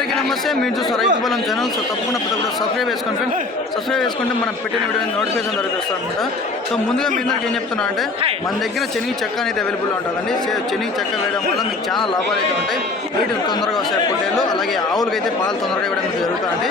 అందరికీ నమస్తే. మీరు చూస్తారు రైతు బలం ఛానల్. సో తప్పకుండా ప్రతి ఒక్కరు సబ్స్క్రైబ్ చేసుకోండి ఫ్రెండ్స్. సబ్స్క్రైబ్ చేసుకుంటే మనం పెట్టిన వీడియో నోటిఫికేషన్ దొరుకుతుంది అనమాట. సో ముందుగా మీ అందరికి ఏం చెప్తున్నా అంటే మన దగ్గర శనగ చెక్క అనేది అవైలబుల్ ఉంటుందండి. శనగ చెక్క వేయడం వల్ల మీకు చాలా లాభాలు అయితే ఉంటాయి. వీటికి తొందరగా వస్తాయి పొట్టేళ్ళు, అలాగే ఆవులకి అయితే పాలు తొందరగా ఇవ్వడం జరుగుతుందండి.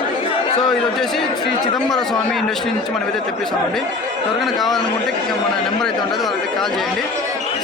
సో ఇది వచ్చేసి శ్రీ చిదంబర స్వామి ఇండస్ట్రీ నుంచి మనం అయితే తెప్పిస్తామండి. ఎవరికైనా కావాలనుకుంటే మన నెంబర్ అయితే ఉంటుంది, వాళ్ళకి కాల్ చేయండి.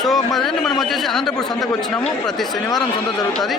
సో మనం వచ్చేసి అనంతపూర్ సంతకు వచ్చినాము. ప్రతి శనివారం సంత జరుగుతుంది.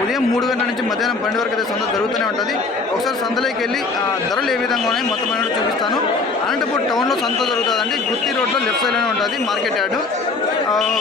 ఉదయం 3 గంటల నుంచి మధ్యాహ్నం 12 వరకు అయితే సంత జరుగుతూనే ఉంటుంది. ఒకసారి సంతలోకి వెళ్ళి ధరలు ఏ విధంగా ఉన్నాయి మొత్తం అనేది చూపిస్తాను. అనంతపూర్ టౌన్లో సంత జరుగుతుందండి. గుత్తి రోడ్లో లెఫ్ట్ సైడ్లోనే ఉంటుంది మార్కెట్ యార్డు.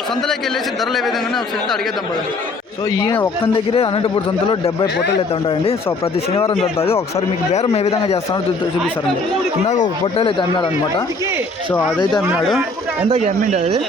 సంతలోకి వెళ్ళేసి ధరలు ఏ విధంగా ఒకసారి అడిగేద్దాం పదండి. సో ఈయన ఒక్కని దగ్గరే అనంతపూర్ సంతలో 70 పొట్టేలు అయితే ఉంటాయండి. సో ప్రతి శనివారం జరుగుతుంది. ఒకసారి మీకు బేరం ఏ విధంగా చేస్తానో చూపిస్తారండి. ఇందాక ఒక పొట్టేలు అయితే అమ్మినాడు అనమాట. సో అదైతే అమ్మినాడు. ఎంతకి అమ్మిండి అది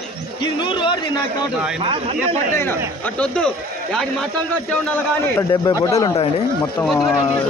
70 పొట్టేలు ఉంటాయండి మొత్తం.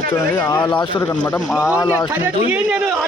చూడండి ఆ లాస్ట్ వరకు అనమాట. ఆ లాస్ట్ నుంచి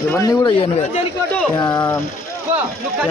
ఇవన్నీ కూడా ఈయనవే.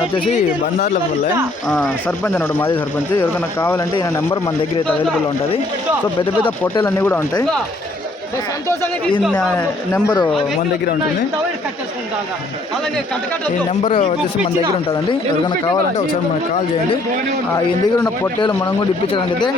వచ్చేసి బండార్ల వల్ల సర్పంచ్ అన్నాడు, మాజీ సర్పంచ్. ఎవరికైనా కావాలంటే ఈయన నెంబర్ మన దగ్గర అయితే అవైలబుల్లో ఉంటుంది. సో పెద్ద పెద్ద పొట్టేలు అన్నీ కూడా ఉంటాయి. ఈ నెంబరు మన దగ్గర ఉంటుంది. ఈ నెంబర్ వచ్చేసి మన దగ్గర ఉంటుందండి. ఎవరికైనా కావాలంటే ఒకసారి మనకు కాల్ చేయండి. ఈయన దగ్గర ఉన్న పొట్టేలు మనం కూడా ఇప్పించడానికి అయితే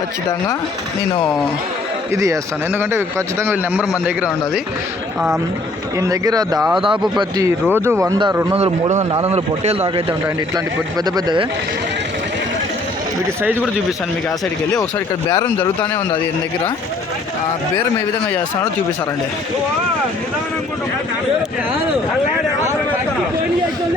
ఖచ్చితంగా నేను ఇది చేస్తాను. ఎందుకంటే ఖచ్చితంగా వీళ్ళ నెంబర్ మన దగ్గర ఉండదు. ఈయన దగ్గర దాదాపు ప్రతిరోజు 100, 200, 300, 400 పొట్టేలు దాకా అయితే ఉంటాయండి. ఇట్లాంటి పెద్ద పెద్దవే. వీటి సైజు కూడా చూపిస్తాను మీకు. ఆ సైడ్కి వెళ్ళి ఒకసారి ఇక్కడ బేరం జరుగుతూనే ఉంది. అది ఈయన దగ్గర బేరం ఏ విధంగా చేస్తానో చూపిస్తారండి.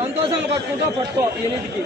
సంతోషంగా పట్టుకుంటా పట్టుకో. ఎన్నిటికి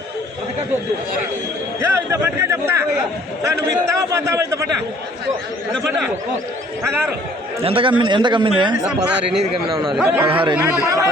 ఎంత కమ్మింది? 16,800 కమ్మినా ఉన్నది.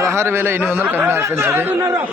16,800 కమ్మినారు ఫ్రెండ్స్. అది 40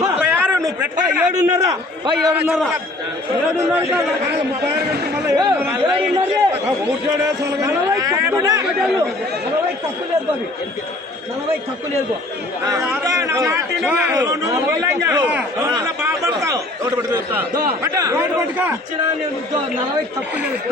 తక్కువ లేదు. ఇచ్చినా నేను 40 తక్కువ లేదు.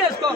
చేసుకో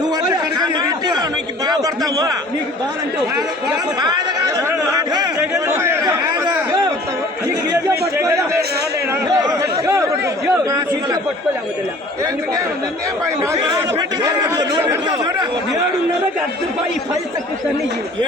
నువ్వు బాగా పడతావు. నీకు బాగాలంటే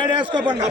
ఏడేసుకోపండి.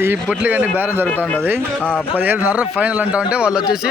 ఈ పొట్లు కానీ బేరం జరుగుతూ ఉంటుంది. 17.5 ఫైనల్ అంటా ఉంటే వాళ్ళు వచ్చేసి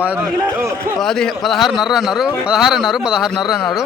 16.5 అన్నారు. 16 అన్నారు, 16.5 అన్నారు,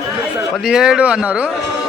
17 అన్నారు.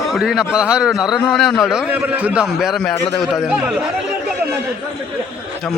ఇప్పుడు ఈయన 16.5లోనే ఉన్నాడు. చూద్దాం బేరం ఎట్లా తగ్గుతుంది.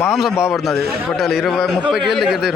మాంసం బాగుపడుతుంది పొట్టేలు. 20-30 కేజీలు దగ్గర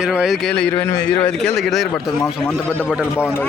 25 కేజీలు 25 కేజీల దగ్గర పడుతుంది మాంసం. అంత పెద్ద పొట్టేలు బాగుంది.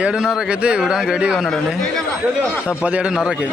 7:30కి అయితే ఇవ్వడానికి రెడీగా ఉన్నాడండి. 17:30కి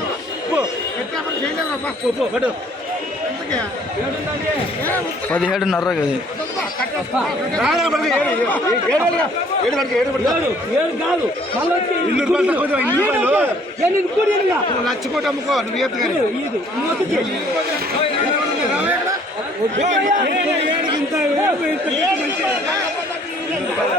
17.5 అది. లక్షకోటి అమ్ముకో నువ్వు ఈత కానీ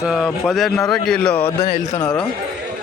సో 17.5కి వీళ్ళు వద్దని వెళ్తున్నారు.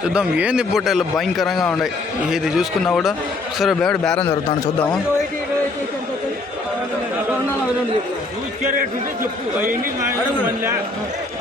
చూద్దాం ఏంది పొట్టేళ్ళు భయంకరంగా ఉన్నాయి. ఇది చూసుకున్నా కూడా సరే బేడ బేరం జరుగుతాను చూద్దాము.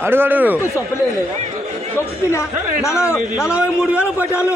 అడుగు అడుగు 43,000 పట్టాలు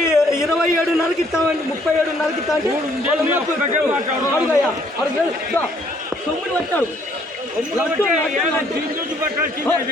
27.5కి ఇస్తామండి. 37.5కి ఇస్తా తొమ్మిది పట్టాలు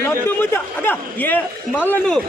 లడ్డు ముద్ద అగా ఏ మళ్ళా నువ్వు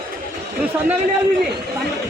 సన్నగా లేదు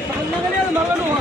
సన్నగా లేదు మళ్ళా నువ్వు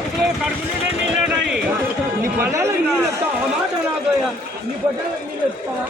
నీ పట్టాలకు నీళ్ళు ఇస్తావు ఆ మాట రాబోయా నీ పట్టాలకు నీళ్ళు ఇస్తావా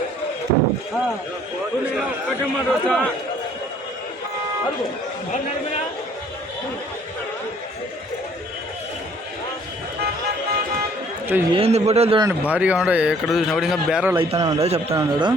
ఏంది పొట్టేలు చూడండి భారీగా ఉన్నాయి. ఎక్కడ చూసినప్పుడు ఇంకా బేరాలు అయితేనే ఉన్నాయి చెప్తానే ఉన్నాడు.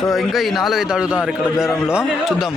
సో ఇంకా ఈ 4 అయితే అడుగుతున్నారు ఇక్కడ బేరంలో చూద్దాం.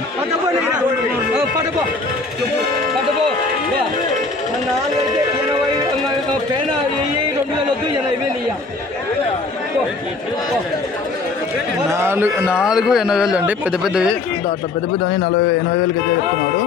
నాలుగు 80,000 అండి పెద్ద పెద్దవి. అట్లా పెద్ద పెద్దవి 80,000కి అయితే చెప్తున్నాడు.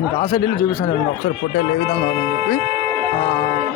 మీకు ఆ సైడ్ వెళ్ళి చూపిస్తాను ఒకసారి పొట్టేలు ఏ విధంగా కావాలని చెప్పి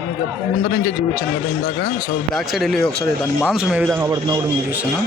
మీకు ముందర నుంచే చూపించాను కదా ఇందాక. సో బ్యాక్ సైడ్ వెళ్ళి ఒకసారి దాని మాంసం ఏ విధంగా పడుతుందో కూడా మీకు చూస్తాను.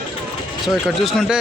సో ఇక్కడ చూసుకుంటే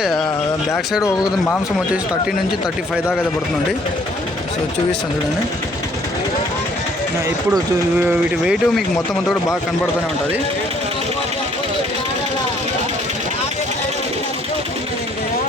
బ్యాక్ సైడ్ ఒక్కొక్క మాంసం వచ్చేసి 30 నుంచి 35 దాకా అయితే పడుతుందండి. సో చూపిస్తాను చూడండి. ఇప్పుడు వీటి వెయిట్ మీకు మొత్తం అంతా కూడా బాగా కనబడుతూనే ఉంటుంది.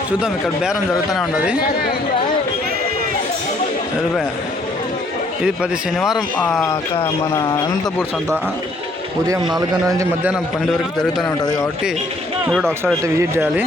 చూద్దాం ఇక్కడ బేరం జరుగుతూనే ఉంటుంది. ఇది ప్రతి శనివారం మన అనంతపూర్ సంత ఉదయం 4 గంటల నుంచి మధ్యాహ్నం 12 వరకు జరుగుతూనే ఉంటుంది. కాబట్టి మీరు కూడా ఒకసారి అయితే విజిట్ చేయాలి.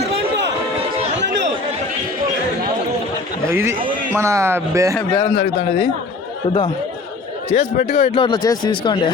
ఇది మన బేరం జరుగుతుంది. ఇది చూద్దాం. చేసి పెట్టుకో ఇట్లా అట్లా చేసి తీసుకోండి.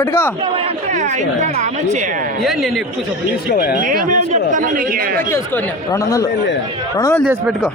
పెట్టుకో నేను ఎక్కువ 200 చేసి పెట్టుకో.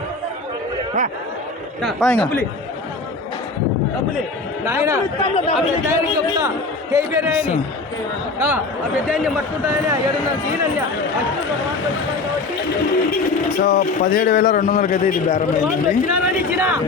సో 17,200కి అయితే ఇది బేరం అయిందండి.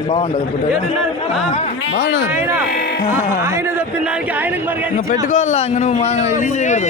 బాగుండదు ఇప్పుడు బాగుండదు ఇంకా పెట్టుకోవాలా. ఇంక నువ్వు ఇది చేయకూడదు.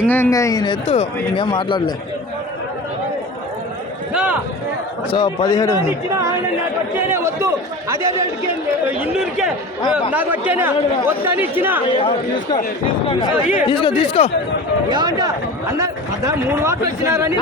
ఇంకా ఈయన ఎత్తు ఇంకేం మాట్లాడలే. సో 17 వద్దు అదే ఇన్నూరుకే నాకు వచ్చేనా వద్దని ఇచ్చిన తీసుకో తీసుకో ఏమంటా అన్న 3 వాట్లు వచ్చినారని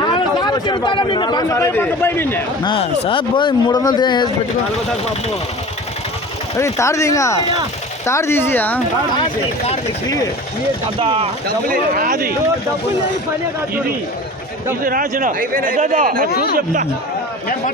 సార్ పోయి 300 వేసి పెట్టుకో. అది తాడు ఇంకా తాడు తీసియా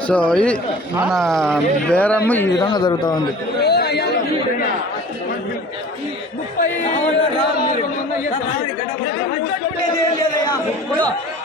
సో ఇది మన బేరం ఈ విధంగా జరుగుతూ ఉంది.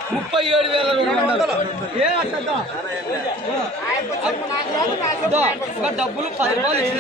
37,200 డబ్బులు 10 రూపాయలు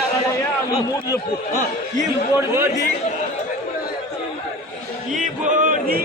ఈ బోర్ది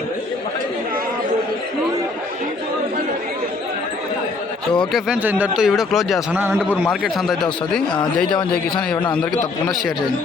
సో ఓకే ఫ్రెండ్స్, ఇంతటితో ఈ వీడియో క్లోజ్ చేస్తాను. అనంతపూర్ మార్కెట్ సంత అయితే వస్తుంది. జై జవాన్ జై కిసాన్ ఇవన్నీ అందరికీ తప్పకుండా షేర్ చేయండి.